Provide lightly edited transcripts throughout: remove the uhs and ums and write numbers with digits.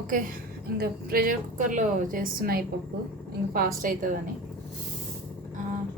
Okay. ఇంకా pressure కుక్కర్‌లో చేస్తున్నా ఈ పప్పు. ఇంక ఫాస్ట్ అయితదని.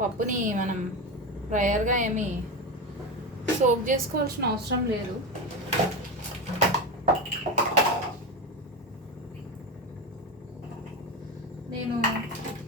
పప్పుని మనం ప్రయర్‌గా ఏమి సోక్ చేసుకోవాల్సిన అవసరం లేదు. నేను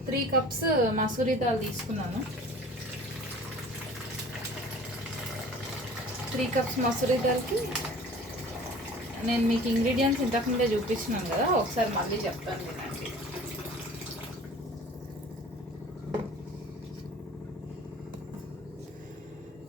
3 కప్స్ మసూరి దాల్ తీసుకున్నాను. 3 కప్స్ మసూరి దాల్‌కి నేను మీకు ఇంగ్రీడియంట్స్ ఇంతకుముందే చూపించినాను కదా, ఒకసారి మళ్ళీ చెప్తాను వినండి.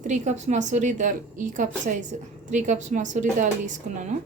త్రీ కప్స్ మసూరి దాల్, ఈ కప్ సైజు 3 కప్స్ మసూరి దాల్ తీసుకున్నాను.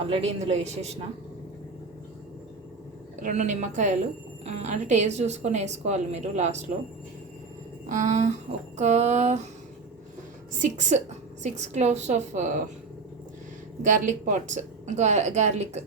ఆల్రెడీ ఇందులో వేసేసిన 2 నిమ్మకాయలు, అంటే టేస్ట్ చూసుకొని వేసుకోవాలి మీరు లాస్ట్లో. ఒక 6 క్లోవ్స్ ఆఫ్ గార్లిక్ పాట్స్, గార్లిక్,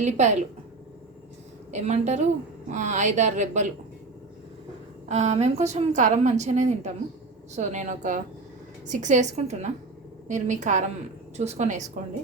ఎల్లిపాయలు ఏమంటారు, 5-6 రెబ్బలు. మేము కొంచెం కారం మంచిగానే తింటాము, సో నేను ఒక 6 వేసుకుంటున్నా. మీరు మీ కారం చూసుకొని వేసుకోండి.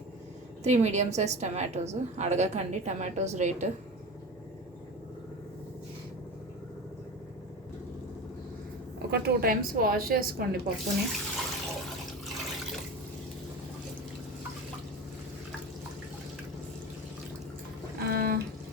3 మీడియం సైజ్ టమాటోస్, అడగకండి టమాటోస్ రేటు. ఒక 2 టైమ్స్ వాష్ చేసుకోండి పప్పుని.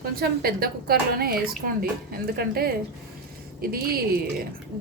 కొంచెం పెద్ద కుక్కర్లోనే వేసుకోండి, ఎందుకంటే ఇది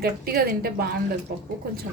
గట్టిగా తింటే బాగుండదు పప్పు. కొంచెం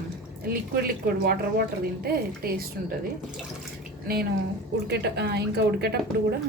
లిక్విడ్ వాటర్ తింటే టేస్ట్ ఉంటుంది. నేను ఇంకా ఉడికేటప్పుడు కూడా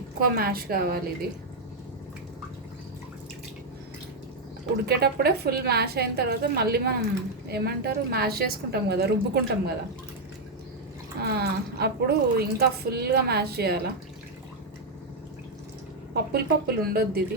ఎక్కువ మ్యాష్ కావాలి. ఇది ఉడికేటప్పుడే ఫుల్ మ్యాష్ అయిన తర్వాత మళ్ళీ మనం ఏమంటారు మ్యాష్ చేసుకుంటాం కదా, రుబ్బుకుంటాం కదా, అప్పుడు ఇంకా ఫుల్గా మ్యాష్ చేయాలి. పప్పులు ఉండొద్దు ఇది.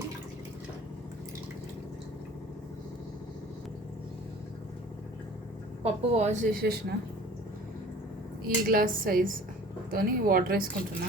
పప్పు వాష్ చేసేసిన, ఈ గ్లాస్ సైజ్తోని వాటర్ వేసుకుంటున్నా,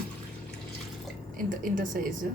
ఇంత సైజు.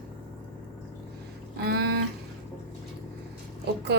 ఒక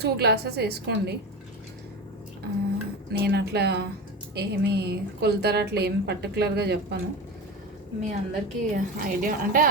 2 గ్లాసెస్ వేసుకోండి. నేను అట్లా ఏమి కొలుతారు అట్లా ఏమి పర్టికులర్గా చెప్పాను, మీ అందరికీ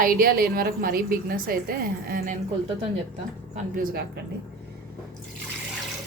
ఐడియా లేని వరకు మరీ బిగ్నెస్ అయితే నేను కొలతతో చెప్తాను, కన్ఫ్యూజ్ కాకండి.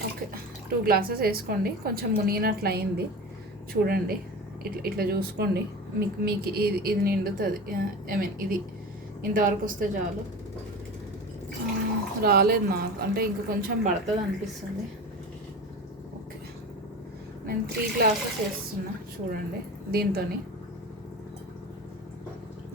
ఓకే, 2 గ్లాసెస్ వేసుకోండి. కొంచెం మునిగినట్లు అయింది చూడండి, ఇట్లా చూసుకోండి. మీకు ఇది నిండుతుంది. ఇది ఇంతవరకు వస్తే చాలు. రాలేదు నాకు, అంటే ఇంకా కొంచెం పడుతుంది అనిపిస్తుంది. ఓకే, నేను 3 గ్లాసెస్ వేస్తున్నా చూడండి దీంతో.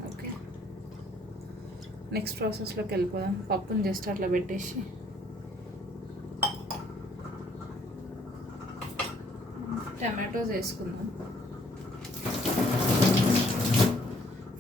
ఓకే, నెక్స్ట్ ప్రాసెస్లోకి వెళ్ళిపోదాం. పప్పుని జస్ట్ అట్లా పెట్టేసి టమాటోస్ వేసుకుందాం.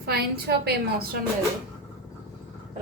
ఫైన్ చాప్ ఏం అవసరం లేదు,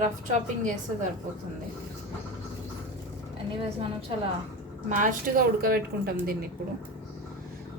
రఫ్ చాపింగ్ చేస్తే సరిపోతుంది. ఎనీవేస్ మనం చాలా మ్యాష్డ్గా ఉడకబెట్టుకుంటాం దీన్ని. ఇప్పుడు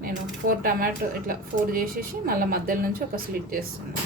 నేను 4 టమాటో ఇట్లా 4 చేసేసి మళ్ళీ మధ్యలో నుంచి ఒక స్లిట్ చేస్తున్నాను.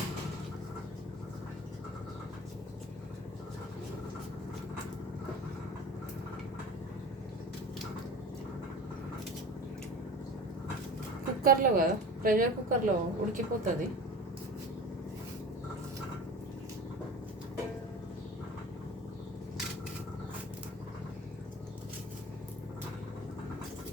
కుక్కర్లో కదా, ప్రెషర్ కుక్కర్లో ఉడికిపోతుంది.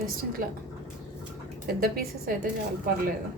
జస్ట్ ఇట్లా పెద్ద పీసెస్ అయితే చాలా పర్లేదు.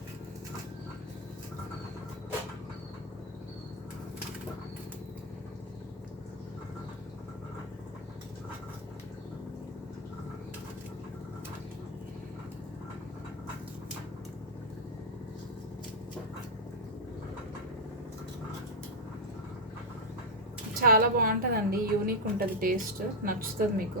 చాలా బాగుంటుందండి, యూనిక్ ఉంటుంది, టేస్ట్ నచ్చుతుంది మీకు.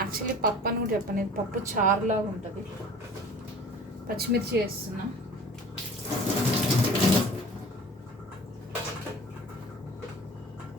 యాక్చువల్లీ పప్పు అని కూడా చెప్పండి, పప్పు చారులాగా ఉంటుంది. పచ్చిమిర్చి వేస్తున్నా.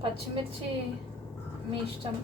పచ్చిమిర్చి మీ ఇష్టం,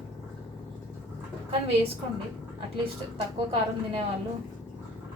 కానీ వేసుకోండి. అట్లీస్ట్ తక్కువ కారం తినేవాళ్ళు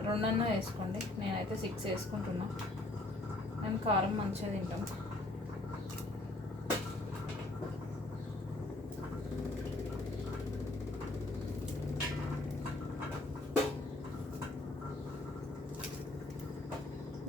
2 వేసుకోండి. నేనైతే 6 వేసుకుంటున్నా, మేము కారం మంచిగా తింటాం.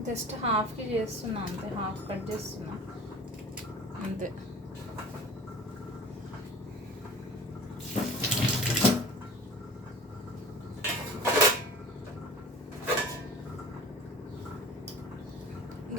జస్ట్ హాఫ్కి చేస్తున్నా అంతే, హాఫ్ కట్ చేస్తున్నా అంతే.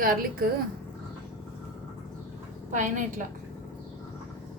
గార్లిక్ పైన ఇట్లా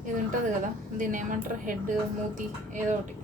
ఇది ఉంటుంది కదా, దీన్ని ఏమంటారు, హెడ్, మూతి, ఏదో ఒకటి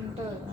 ఉంటుంది కదా,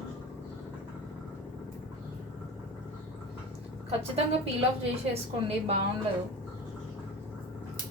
ఖచ్చితంగా పీల్ ఆఫ్ చేసి వేసుకోండి, బాగుండదు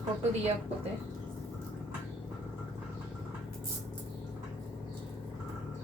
పొట్టు తీయకపోతే.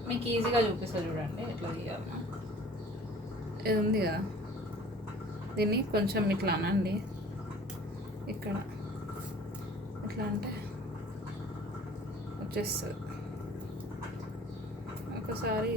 మీకు ఈజీగా చూపిస్తా చూడండి ఎట్లా తీయాలి. ఇది ఉంది కదా, దీన్ని కొంచెం ఇట్లా అనండి, ఇక్కడ ఎట్లా అంటే వచ్చేస్తుంది. ఒకసారి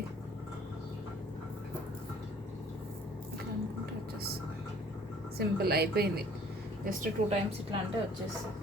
వచ్చేస్తుంది, సింపుల్ అయిపోయింది. జస్ట్ 2 times ఇట్లా అంటే వచ్చేస్తుంది.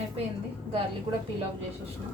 అయిపోయింది. గార్లిక్ కూడా పీల్ ఆఫ్ చేసేసిన.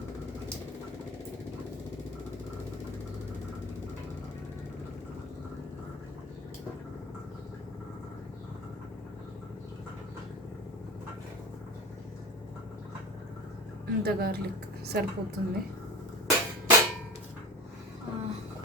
ఇంత గార్లిక్ సరిపోతుంది.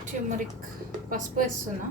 టర్మరిక్, పసుపు వేస్తున్నా.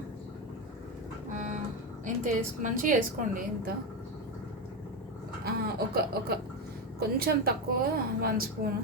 ఇంత మంచిగా వేసుకోండి. ఇంత ఒక కొంచెం తక్కువ 1 స్పూన్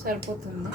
సరిపోతుంది.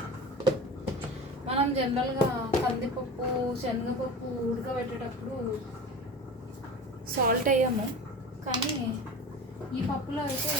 మనం జనరల్గా కందిపప్పు, శనగపప్పు ఉడకబెట్టేటప్పుడు సాల్ట్ వేయము, కానీ ఈ పప్పులో అయితే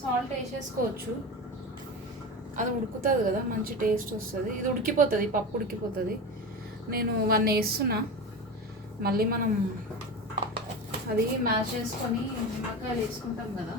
సాల్ట్ వేసేసుకోవచ్చు. అది ఉడుకుతుంది కదా, మంచి టేస్ట్ వస్తుంది. ఇది ఉడికిపోతుంది, పప్పు ఉడికిపోతుంది. నేను 1 వేస్తున్నా. మళ్ళీ మనం అది మ్యాష్ చేసుకొని నిమ్మకాయలు వేసుకుంటాం కదా,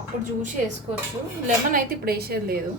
అప్పుడు జ్యూస్ వేసుకోవచ్చు. లెమన్ అయితే ఇప్పుడు వేసేది లేదు.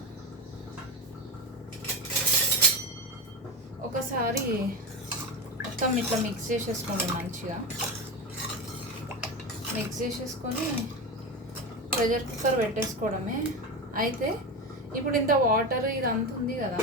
ఒకసారి మొత్తం ఇట్లా మిక్స్ చేసేసుకోండి, మంచిగా మిక్స్ చేసేసుకొని ప్రెషర్ కుక్కర్ పెట్టేసుకోవడమే. అయితే ఇప్పుడు ఇంత వాటర్ ఇదంతా ఉంది కదా,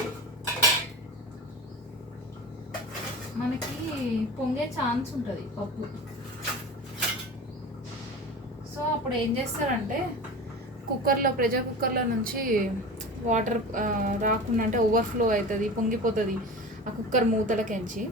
మనకి పొంగే ఛాన్స్ ఉంటుంది పప్పు. సో అప్పుడు ఏం చేస్తారంటే కుక్కర్లో, ప్రెషర్ కుక్కర్లో నుంచి వాటర్ రాకుండా, అంటే ఓవర్ఫ్లో అవుతుంది, పొంగిపోతుంది ఆ కుక్కర్ మూతలకించి.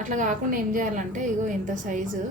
అట్లా కాకుండా ఏం చేయాలంటే, ఇగో ఇంత సైజు,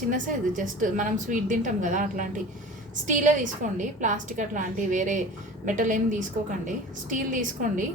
చిన్న సైజు, జస్ట్ మనం స్వీట్ తింటాం కదా అట్లాంటి స్టీలే తీసుకోండి. ప్లాస్టిక్ అట్లాంటి వేరే మెటల్ ఏం తీసుకోకండి, స్టీల్ తీసుకోండి.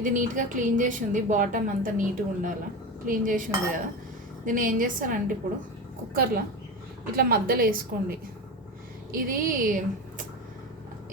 ఇది నీట్గా క్లీన్ చేసి ఉంది, బాటమ్ అంతా నీట్గా ఉండాలి, క్లీన్ చేసి ఉంది కదా. దీన్ని ఏం చేస్తారంటే ఇప్పుడు కుక్కర్లో ఇట్లా మధ్యలో వేసుకోండి.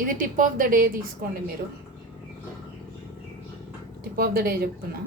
ఇది టిప్ ఆఫ్ ద డే తీసుకోండి మీరు, టిప్ ఆఫ్ ద డే చెప్తున్నా.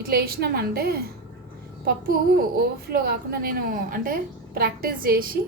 ఇట్లా వేసినామంటే పప్పు ఓవర్ఫ్లో కాకుండా, నేను అంటే ప్రాక్టీస్ చేసి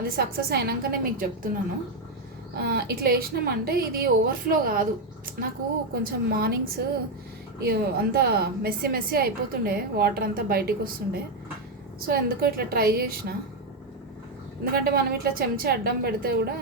అది సక్సెస్ అయినాకనే మీకు చెప్తున్నాను. ఇట్లా వేసినామంటే ఇది ఓవర్ఫ్లో కాదు. నాకు కొంచెం మార్నింగ్స్ అంతా మెస్సీ అయిపోతుండే, వాటర్ అంతా బయటికి వస్తుండే. సో ఎందుకో ఇట్లా ట్రై చేసిన. ఎందుకంటే మనం ఇట్లా చెంచా అడ్డం పెడితే కూడా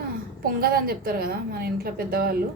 పొంగదని చెప్తారు కదా మన ఇంట్లో పెద్దవాళ్ళు.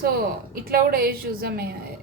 సో ఇట్లా కూడా వేసి చూద్దాం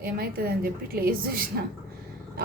ఏమవుతుంది అని చెప్పి ఇట్లా వేసి చూసిన.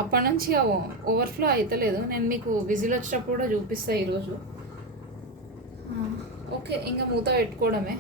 అప్పటి నుంచి ఓవర్ఫ్లో అవుతలేదు. నేను మీకు విజిల్ వచ్చేటప్పుడు కూడా చూపిస్తాను ఈరోజు. ఓకే, ఇంకా మూత పెట్టుకోవడమే.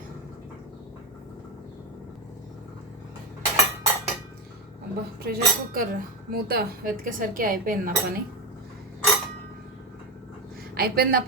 అబ్బా, ప్రెషర్ కుక్కర్ మూత వెతికేసరికి అయిపోయింది నా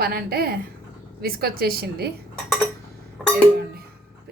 పని. అంటే విసుకొచ్చేసింది. ఇదిగోండి,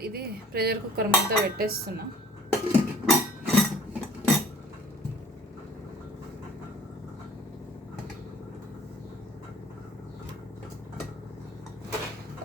ఇది ప్రెషర్ కుక్కర్ మూత పెట్టేస్తున్నా.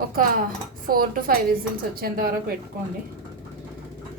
ఒక 4 to 5 విజిల్స్ వచ్చేంత వరకు పెట్టుకోండి.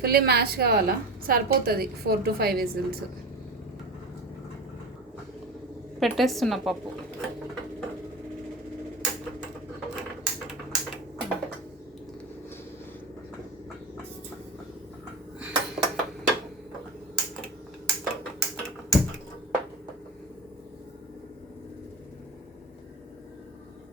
ఫుల్లీ మ్యాష్ కావాలా, సరిపోతుంది 4 to 5 విజిల్స్. పెట్టేస్తున్నా పప్పు.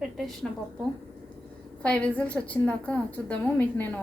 పెట్టేసిన పప్పు 5 విజిల్స్ వచ్చిందాక చూద్దాము. మీకు నేను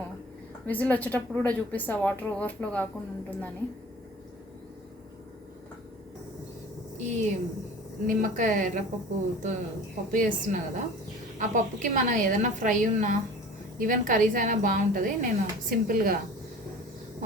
విజిల్ వచ్చేటప్పుడు కూడా చూపిస్తా, వాటర్ ఓవర్ఫ్లో కాకుండా ఉంటుందని. ఈ నిమ్మకాయ ఎర్రపప్పుతో పప్పు చేస్తున్నా కదా, ఆ పప్పుకి మనం ఏదైనా ఫ్రై ఉన్నా ఈవెన్ కర్రీస్ అయినా బాగుంటుంది. నేను సింపుల్గా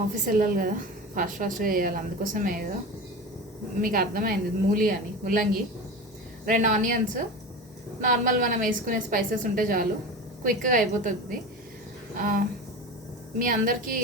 ఆఫీస్ వెళ్ళాలి కదా, ఫాస్ట్గా చేయాలి, అందుకోసమే ఏదో మీకు అర్థమైంది. ముల్లంగి 2 ఆనియన్స్, నార్మల్ మనం వేసుకునే స్పైసెస్ ఉంటే చాలు, క్విక్గా అయిపోతుంది. మీ అందరికీ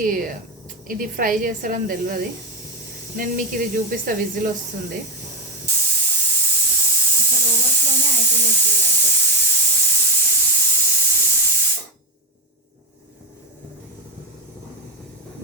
ఇది ఫ్రై చేస్తారని తెలియదు, నేను మీకు ఇది చూపిస్తా. విజిల్ వస్తుంది, అసలు ఓవర్ఫ్లోనే అయిపోయింది చూడండి.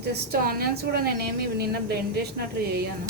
జస్ట్ ఆనియన్స్ కూడా నేనేమి నిన్న బ్లెండ్ చేసినట్లు చేయను,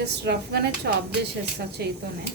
జస్ట్ రఫ్గానే చాప్ చేసేస్తా చేయితోనే.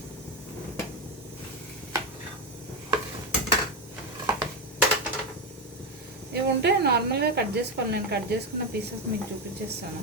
ఇవి ఉంటే నార్మల్గా కట్ చేసుకోవాలి, నేను కట్ చేసుకున్న పీసెస్ మీకు చూపించేస్తాను.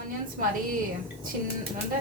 ఆనియన్స్ మరీ అంటే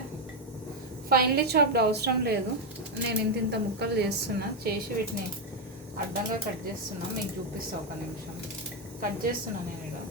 ఫైన్లీ చాప్డ్ అవసరం లేదు, నేను ఇంత ముక్కలు చేసి వీటిని అడ్డంగా కట్ చేస్తున్నా, మీకు చూపిస్తా. ఒక నిమిషం కట్ చేస్తున్నా నేను ఇలా.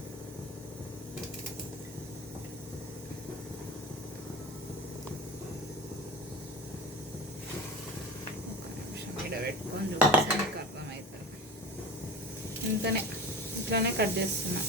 ఇక్కడ పెట్టుకొని చూపిస్తే మీకు అర్థమవుతుంది. ఇట్లానే కట్ చేస్తున్నా.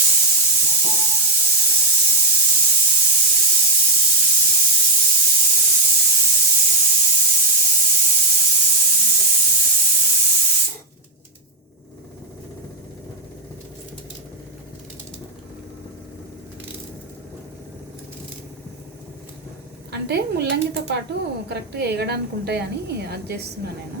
అంటే ముల్లంగితో పాటు కరెక్ట్గా వేయడానికి ఉంటాయని అది చేస్తున్నాను నేను.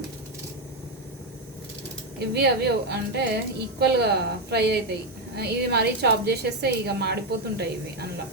అవి అంటే ఈక్వల్గా ఫ్రై అవుతాయి. ఇది మరీ చాప్ చేసేస్తే ఇక మాడిపోతుంటాయి ఇవి అందులో.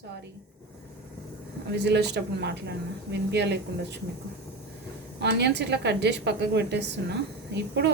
సారీ, విజిల్ వచ్చేటప్పుడు మాట్లాడినా వినిపించలేకుండొచ్చు మీకు. ఆనియన్స్ ఇట్లా కట్ చేసి పక్కకు పెట్టేస్తున్నా. ఇప్పుడు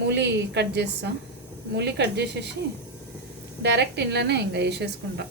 మూలి కట్ చేస్తా. మూలి కట్ చేసేసి డైరెక్ట్ ఇంట్లోనే ఇంకా వేసేసుకుంటా.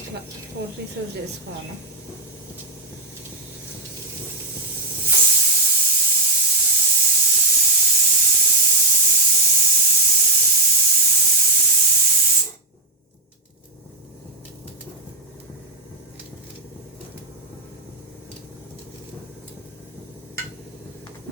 ఇట్లా 4 పీసెస్ చేసుకోవాలా.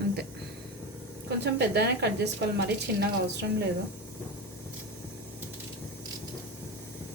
అంతే, కొంచెం పెద్దగానే కట్ చేసుకోవాలి, మరీ చిన్నగా అవసరం లేదు.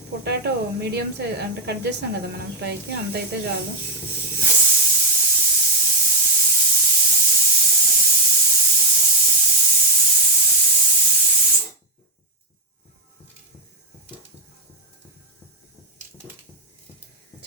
పొటాటో మీడియం సైజ్ అంటే కట్ చేస్తాం కదా మనం ఫ్రైకి, అంత అయితే చాలు.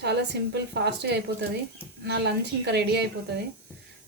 చాలా సింపుల్, ఫాస్ట్గా అయిపోతుంది. నా లంచ్ ఇంకా రెడీ అయిపోతుంది.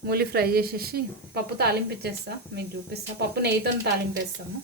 మూలి ఫ్రై చేసేసి పప్పు తాలింపు ఇచ్చేస్తా, మీకు చూపిస్తా. పప్పు నెయ్యితో తాలింపేస్తాము.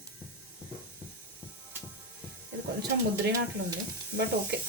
ఇది కొంచెం ముద్రినట్లుంది, బట్ ఓకే.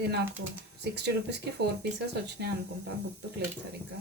ఇది నాకు 60 రూపీస్కి 4 పీసెస్ వచ్చినాయి అనుకుంటా, గుర్తుకులేదు సరిగ్గా.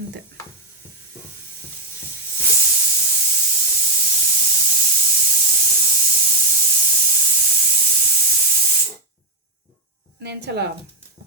అంతే. నేను చాలా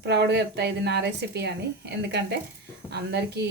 ప్రౌడ్గా చెప్తా ఇది నా రెసిపీ అని, ఎందుకంటే అందరికీ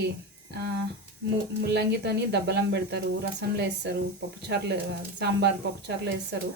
ముల్లంగితోని దబ్బలం పెడతారు, రసంలో వేస్తారు, పప్పుచారులు సాంబార్ పప్పుచారులు వేస్తారు,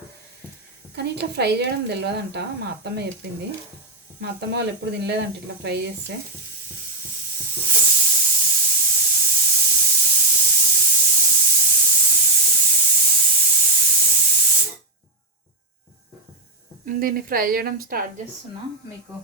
కానీ ఇట్లా ఫ్రై చేయడం తెలియదంట. మా అత్తమ్మ చెప్పింది. మా అత్తమ్మ వాళ్ళు ఎప్పుడు తినలేదంట ఇట్లా ఫ్రై చేస్తే. దీన్ని ఫ్రై చేయడం స్టార్ట్ చేస్తున్నా, మీకు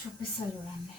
చూపిస్తారు చూడండి.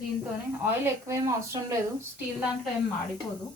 దీంతోనే ఆయిల్ ఎక్కువ ఏం అవసరం లేదు, స్టీల్ దాంట్లో ఏం మాడిపోదు,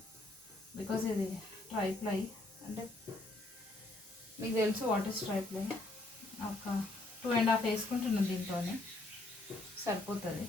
బికాజ్ ఇది ట్రైప్లై. అంటే మీకు తెలుసు వాట్ ఇస్ ట్రైప్లై. ఒక 2.5 వేసుకుంటున్నాను, దీంతోనే సరిపోతుంది.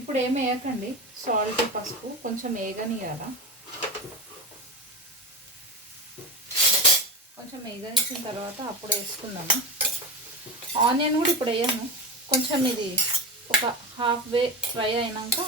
ఇప్పుడు ఏం వేయకండి, సాల్ట్ పసుపు కొంచెం వేగనియాల. కొంచెం వేగనిచ్చిన తర్వాత అప్పుడు వేసుకుందాము. ఆనియన్ కూడా ఇప్పుడు వేయను, కొంచెం ఇది ఒక హాఫ్ వే ఫ్రై అయినాక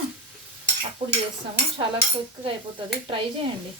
అప్పుడు చేస్తాము. చాలా క్విక్గా అయిపోతుంది, ట్రై చేయండి.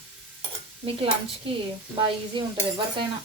మీకు లంచ్కి బాగా ఈజీ ఉంటుంది. ఎవరికైనా,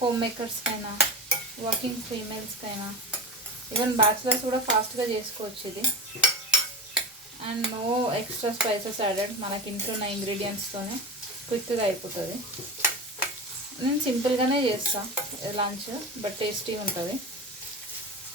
హోమ్ మేకర్స్కైనా, వర్కింగ్ ఫీమేల్స్కైనా, ఈవెన్ బ్యాచిలర్స్ కూడా ఫాస్ట్గా చేసుకోవచ్చు ఇది. And no extra spices added, మనకి ఇంట్లో ఉన్న ఇంగ్రీడియంట్స్తోనే క్విక్గా అయిపోతుంది. నేను సింపుల్గానే చేస్తాను లంచ్, బట్ టేస్టీ ఉంటుంది.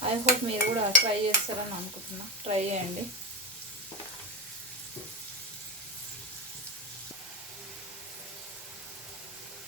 ఐ హోప్ మీరు కూడా ట్రై చేస్తారని అనుకుంటున్నా. ట్రై చేయండి.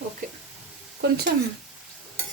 ఓకే, కొంచెం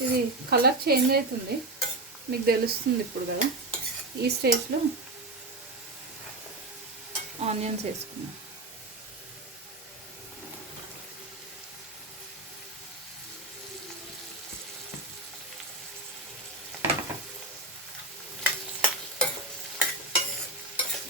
ఇది కలర్ చేంజ్ అవుతుంది, మీకు తెలుస్తుంది ఇప్పుడు కదా. ఈ స్టేజ్లో ఆనియన్స్ వేసుకున్నాం.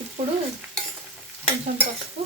ఇప్పుడు కొంచెం పసుపు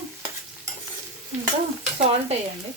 ఇంకా సాల్ట్ వేయండి.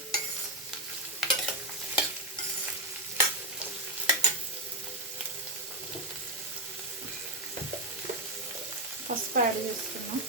పసుపు యాడ్ చేసుకున్నాం.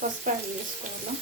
పసుపు యాడ్ చేసుకోవాలా,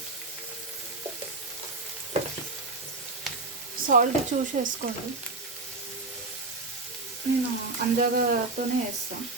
సాల్ట్ చూసి వేసుకోండి. నేను అందాజతోనే వేస్తాను.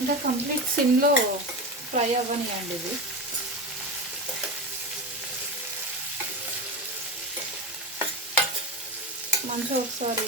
ఇంకా కంప్లీట్ సిమ్లో ఫ్రై అవ్వనియండి. ఇది మంచిగా ఒకసారి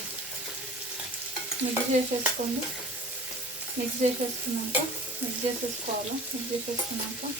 మిక్స్ చేసేసుకోండి. మిక్స్ చేసేసుకున్నాక మిక్స్ చేసేసుకున్నాక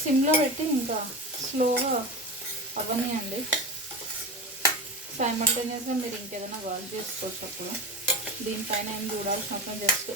సిమ్లో పెట్టి ఇంకా స్లోగా అవ్వనియండి. సైమల్టేనియస్గా మీరు ఇంకేదైనా వర్క్ చేసుకోవచ్చు. అప్పుడు దీనిపైన ఏం చూడాల్సిన అవసరం, జస్ట్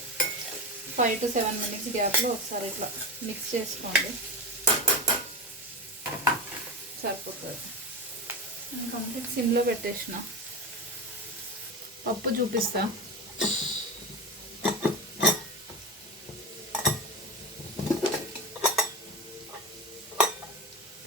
5 to 7 minutes గ్యాప్లో ఒకసారి ఇట్లా మిక్స్ చేసుకోండి, సరిపోతుంది. కంప్లీట్ సిమ్లో పెట్టేసిన. పప్పు చూపిస్తా.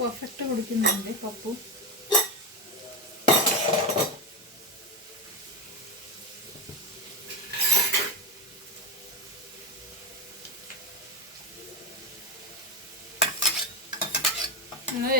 పర్ఫెక్ట్గా ఉడికిందండి పప్పు.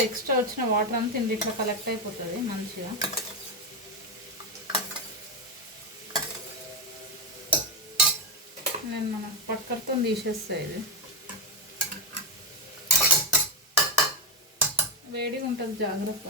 ఎక్స్ట్రా వచ్చిన వాటర్ అంతా ఇట్లా కలెక్ట్ అయిపోతుంది మంచిగా. నేను మన పక్కతో తీసేస్తా. ఇది వేడిగా ఉంటుంది, జాగ్రత్త.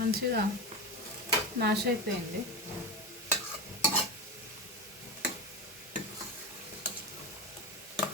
మంచిగా మ్యాష్ అయిపోయింది.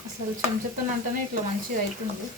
అసలు చెంచాతో అంటేనే ఇట్లా మంచిగా అవుతుంది.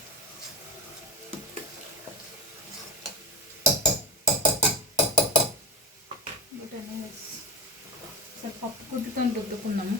సరే పప్పు గుడ్డుతో రుద్దుకుందాము.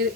ఇది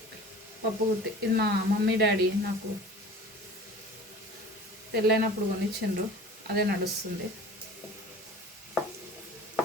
పప్పు గుత్తి. ఇది మా మమ్మీ డాడీ నాకు పెళ్ళైనప్పుడు కొనిచ్చిండ్రు, అదే నడుస్తుంది.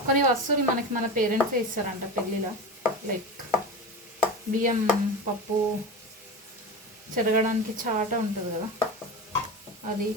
కొన్ని వస్తువులు మనకి మన పేరెంట్సే ఇస్తారంట పెళ్ళిలో. లైక్ బియ్యం పప్పు చెరగడానికి చాట ఉంటుంది కదా, అది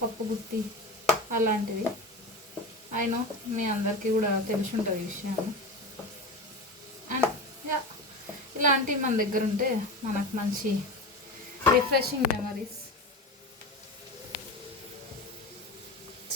పప్పు గుత్తి అలాంటివి. అయినో మీ అందరికీ కూడా తెలిసి ఉంటుంది ఈ విషయాలు. అండ్ ఇలాంటివి మన దగ్గర ఉంటే మనకు మంచి రిఫ్రెషింగ్ మెమరీస్.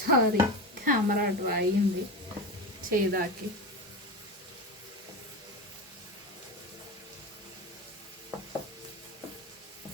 సారీ, కెమెరా అటు అయ్యింది చేదాకి.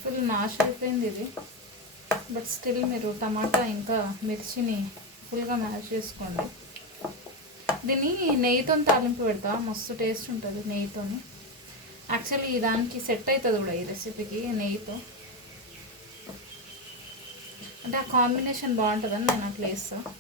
ఫుల్ మ్యాష్ అయిపోయింది ఇది. బట్ స్టిల్ మీరు టమాటా ఇంకా మిర్చిని ఫుల్గా మ్యాష్ చేసుకోండి. దీన్ని నెయ్యితో తాలింపు పెడతా, మస్తు టేస్ట్ ఉంటుంది నెయ్యితో. యాక్చువల్లీ దానికి సెట్ అవుతుంది కూడా ఈ రెసిపీకి నెయ్యితో. అంటే ఆ కాంబినేషన్ బాగుంటుందని నేను అట్లా వేస్తాను.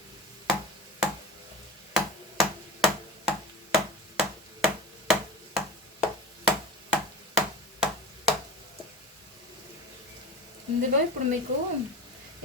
ఇందులో ఇప్పుడు మీకు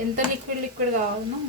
ఎంత లిక్విడ్ కావాలనో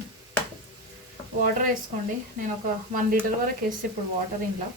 వాటర్ వేసుకోండి. నేను ఒక 1 లీటర్ వరకు వేస్తే ఇప్పుడు వాటర్ ఇంట్లో.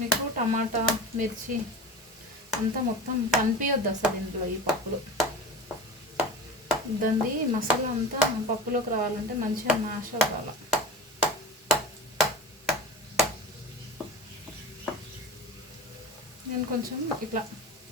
మీకు టమాటా మిర్చి అంతా మొత్తం కనిపించద్దు అసలు ఇందులో. ఈ పప్పులు దాన్ని మసాలా అంతా పప్పులోకి రావాలంటే మంచిగా మ్యాష్ అవ్వాలి. నేను కొంచెం ఇట్లా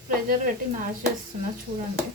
ప్రెషర్ పెట్టి మ్యాష్ చేస్తున్నా, చూడండి.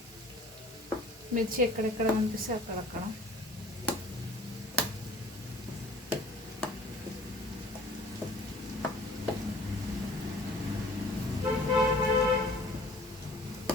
మిర్చి ఎక్కడెక్కడ కనిపిస్తే అక్కడక్కడ.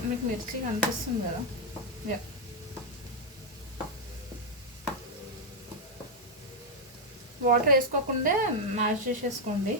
మీకు మిర్చి కనిపిస్తుంది కదా, వాటర్ వేసుకోకుండా మ్యాష్ చేసేసుకోండి.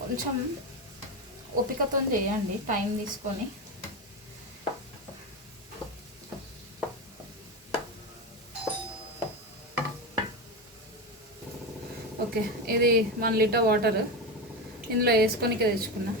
కొంచెం ఓపికతో చేయండి, టైం తీసుకొని. ఓకే, ఇది 1 లీటర్ వాటర్ ఇందులో వేసుకొని తెచ్చుకున్నా.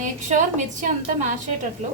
మేక్ షూర్ మిర్చి అంతా మ్యాష్ అయ్యేటట్లు.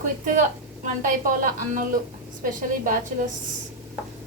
క్విక్గా వంట అయిపోవాలా అన్నోళ్ళు, స్పెషల్లీ బ్యాచులర్స్,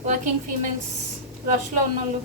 వర్కింగ్ ఫీమేల్స్, రష్లో ఉన్నోళ్ళు,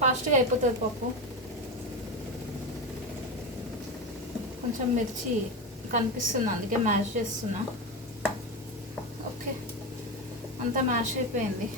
ఫాస్ట్గా అయిపోతుంది పప్పు. కొంచెం మిర్చి కనిపిస్తుంది అందుకే మ్యాష్ చేస్తున్నా. ఓకే, అంతా మ్యాష్ అయిపోయింది.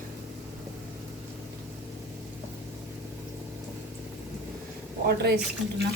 వాటర్ వేసుకుంటున్నా.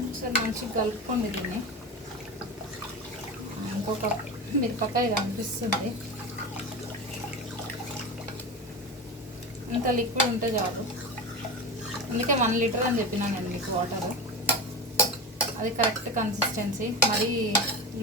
ఒకసారి మంచిగా కలుపుకోండి దీన్ని. ఇంకొక మిరపకాయ కనిపిస్తుంది. ఇంత లిక్విడ్ ఉంటే చాలు, అందుకే 1 లీటర్ అని చెప్పినా నేను మీకు వాటర్. అది కరెక్ట్ కన్సిస్టెన్సీ, మరీ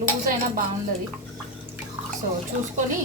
లూజ్ అయినా బాగుండదు. సో చూసుకొని,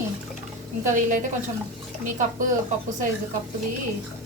ఇంకా వీలైతే కొంచెం మీ పప్పు సైజు కప్పుది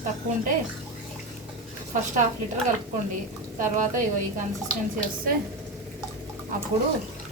తక్కువ ఉంటే ఫస్ట్ 1/2 లీటర్ కలుపుకోండి. తర్వాత ఈ కన్సిస్టెన్సీ వస్తే అప్పుడు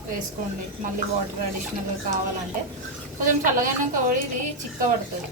వేసుకోండి. మళ్ళీ వాటర్ అడిషనల్గా కావాలంటే కొంచెం చల్లగానే కాబట్టి ఇది చిక్క పడుతుంది.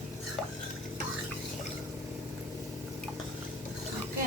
ఓకే,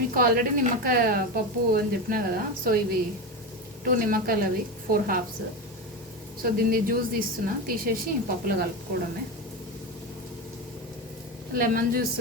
మీకు ఆల్రెడీ నిమ్మకాయ పప్పు అని చెప్పినా కదా. సో ఇవి 2 నిమ్మకాయలు, అవి 4 హాఫ్స్. సో దీన్ని జ్యూస్ తీసేసి పప్పులో కలుపుకోవడమే. లెమన్ జ్యూస్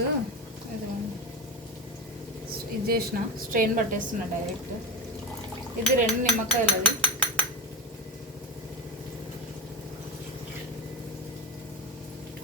ఇది చేసిన, స్ట్రెయిన్ పట్టేస్తున్నా డైరెక్ట్. ఇది 2 నిమ్మకాయలు, అది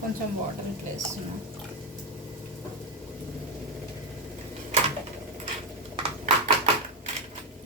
కొంచెం వాటర్ ఇట్లా వేస్తున్నా.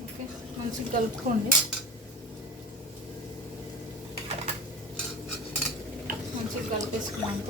ఓకే, మంచిగా కలుపుకోండి. మంచిగా కలిపేసుకున్నాక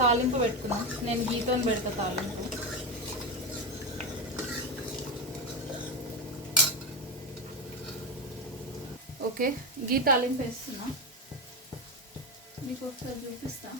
తాలింపు పెట్టుకున్నాం. నేను గీతో పెడతా తాలింపు. ఓకే, గీ తాలింపు వేస్తున్నా. మీకు ఒకసారి చూపిస్తా.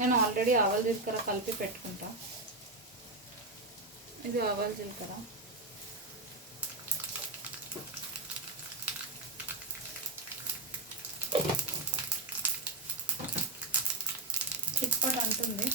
నేను ఆల్రెడీ ఆవాల జీలకర్ర కలిపి పెట్టుకుంటా. ఇది ఆవాల జీలకర్ర. చిప్పటి అంటుంది.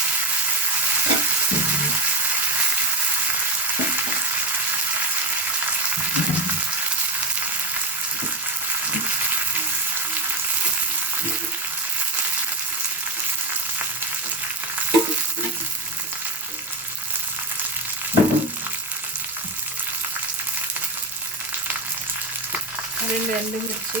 రెండు ఎండుమిర్చి,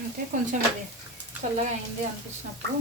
అంటే కొంచెం ఇది చల్లగా అయింది అనిపించినప్పుడు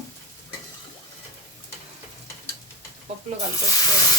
పప్పులో కలిపేసుకోవడం.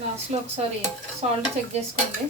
లాస్ట్లో ఒకసారి సాల్ట్ చెక్ చేసుకోండి.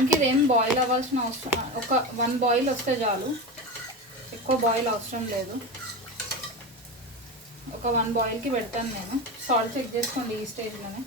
ఇంక ఇదేం బాయిల్ అవ్వాల్సిన అవసరం, ఒక 1 బాయిల్ వస్తే చాలు, ఎక్కువ బాయిల్ అవసరం లేదు. ఒక 1 బాయిల్కి పెడతాను నేను. సాల్ట్ చెక్ చేసుకోండి ఈ స్టేజ్లోనే.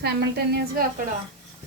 సైమల్టేనియస్గా అక్కడ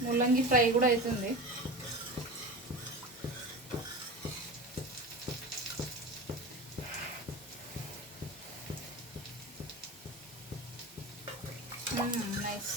ముల్లంగి ఫ్రై కూడా అవుతుంది. నైస్.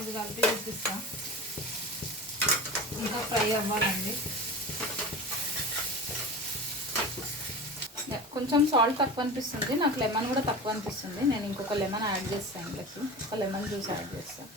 ఇది కలిపి చూపిస్తా. ఇంకా ఫ్రై అవ్వాలండి. కొంచెం సాల్ట్ తక్కువ అనిపిస్తుంది నాకు, లెమన్ కూడా తక్కువ అనిపిస్తుంది. నేను ఇంకొక లెమన్ యాడ్ చేస్తాను, ఇంట్లోకి ఒక లెమన్ జ్యూస్ యాడ్ చేస్తాను.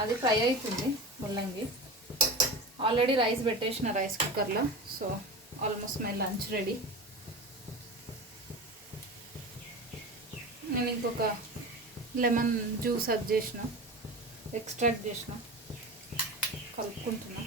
అది ఫ్రై అవుతుంది ముల్లంగి. ఆల్రెడీ రైస్ పెట్టేసిన రైస్ కుక్కర్లో. So almost my lunch ready. నేను ఇంకొక లెమన్ జ్యూస్ అది చేసిన, ఎక్స్ట్రాక్ట్ చేసిన, కలుపుకుంటున్నా.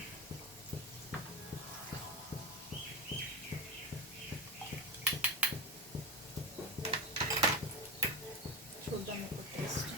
చూద్దాం ఇప్పుడు టేస్ట్.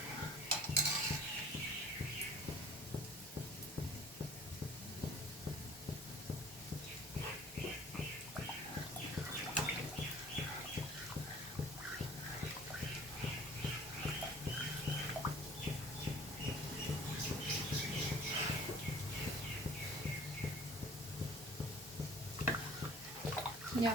Yeah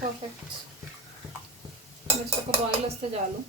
perfect. జస్ట్ ఒక బాయిల్ వస్తే చాలు.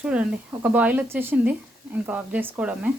చూడండి ఒక బాయిల్ వచ్చేసింది, ఇంకా ఆఫ్ చేసుకోవడమే.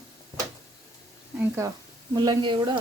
ఇంకా ముల్లంగి కూడా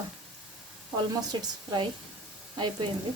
ఆల్మోస్ట్ ఇట్స్ ఫ్రై అయిపోయింది.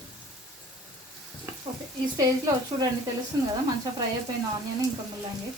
ఓకే, ఈ స్టేజ్లో చూడండి తెలుస్తుంది కదా మంచిగా ఫ్రై అయిపోయిన ఆనియన్ ఇంకా ముల్లంగి.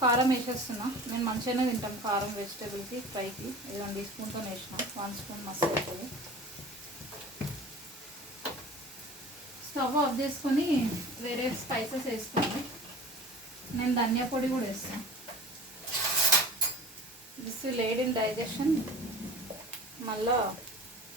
కారం వేసేస్తున్నా. నేను మంచిగానే తింటాను కారం వెజిటేబుల్కి ఫ్రైకి. ఇదండి స్పూన్తో వేసిన, 1 స్పూన్ మస్తు అవుతుంది. స్టవ్ ఆఫ్ చేసుకొని వేరే స్పైసెస్ వేసుకోండి. నేను ధనియా పొడి కూడా వేస్తాను. This will aid in digestion, మళ్ళా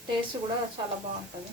టేస్ట్ కూడా చాలా బాగుంటుంది.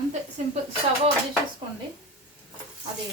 అంతే సింపుల్. స్టవ్ ఆఫ్ చేసేసుకోండి. అది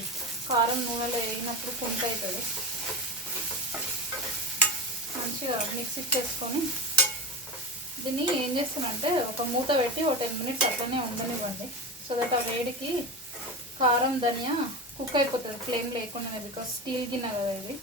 కారం నూనెలో వేగినప్పుడు కుంట అవుతుంది. మంచిగా మిక్స్ చేసుకొని దీన్ని ఏం చేస్తానంటే ఒక మూత పెట్టి ఒక 10 మినిట్స్ అట్లనే ఉండనివ్వండి. సో దట్ ఆ వేడికి కారం ధనియా కుక్ అయిపోతుంది ఫ్లేమ్ లేకుండానే, బికాస్ స్టీల్ గిన్నె కదా ఇది.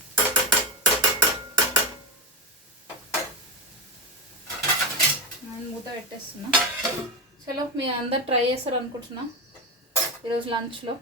నేను మూత పెట్టేస్తున్నా. చలో, మీరు అందరు ట్రై చేస్తారు అనుకుంటున్నా ఈరోజు లంచ్లో.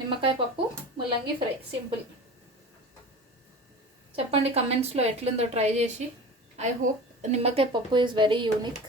నిమ్మకాయ పప్పు ముల్లంగి ఫ్రై సింపుల్. చెప్పండి కమెంట్స్లో ఎట్లుందో ట్రై చేసి. ఐ హోప్ నిమ్మకాయ పప్పు ఈజ్ వెరీ యూనిక్.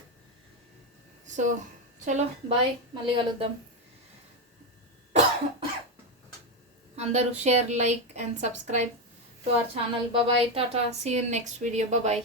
సో చలో బాయ్, మళ్ళీ కలుద్దాం. అందరూ share, like and subscribe to our channel. Bye, tata, see you next video. Bye.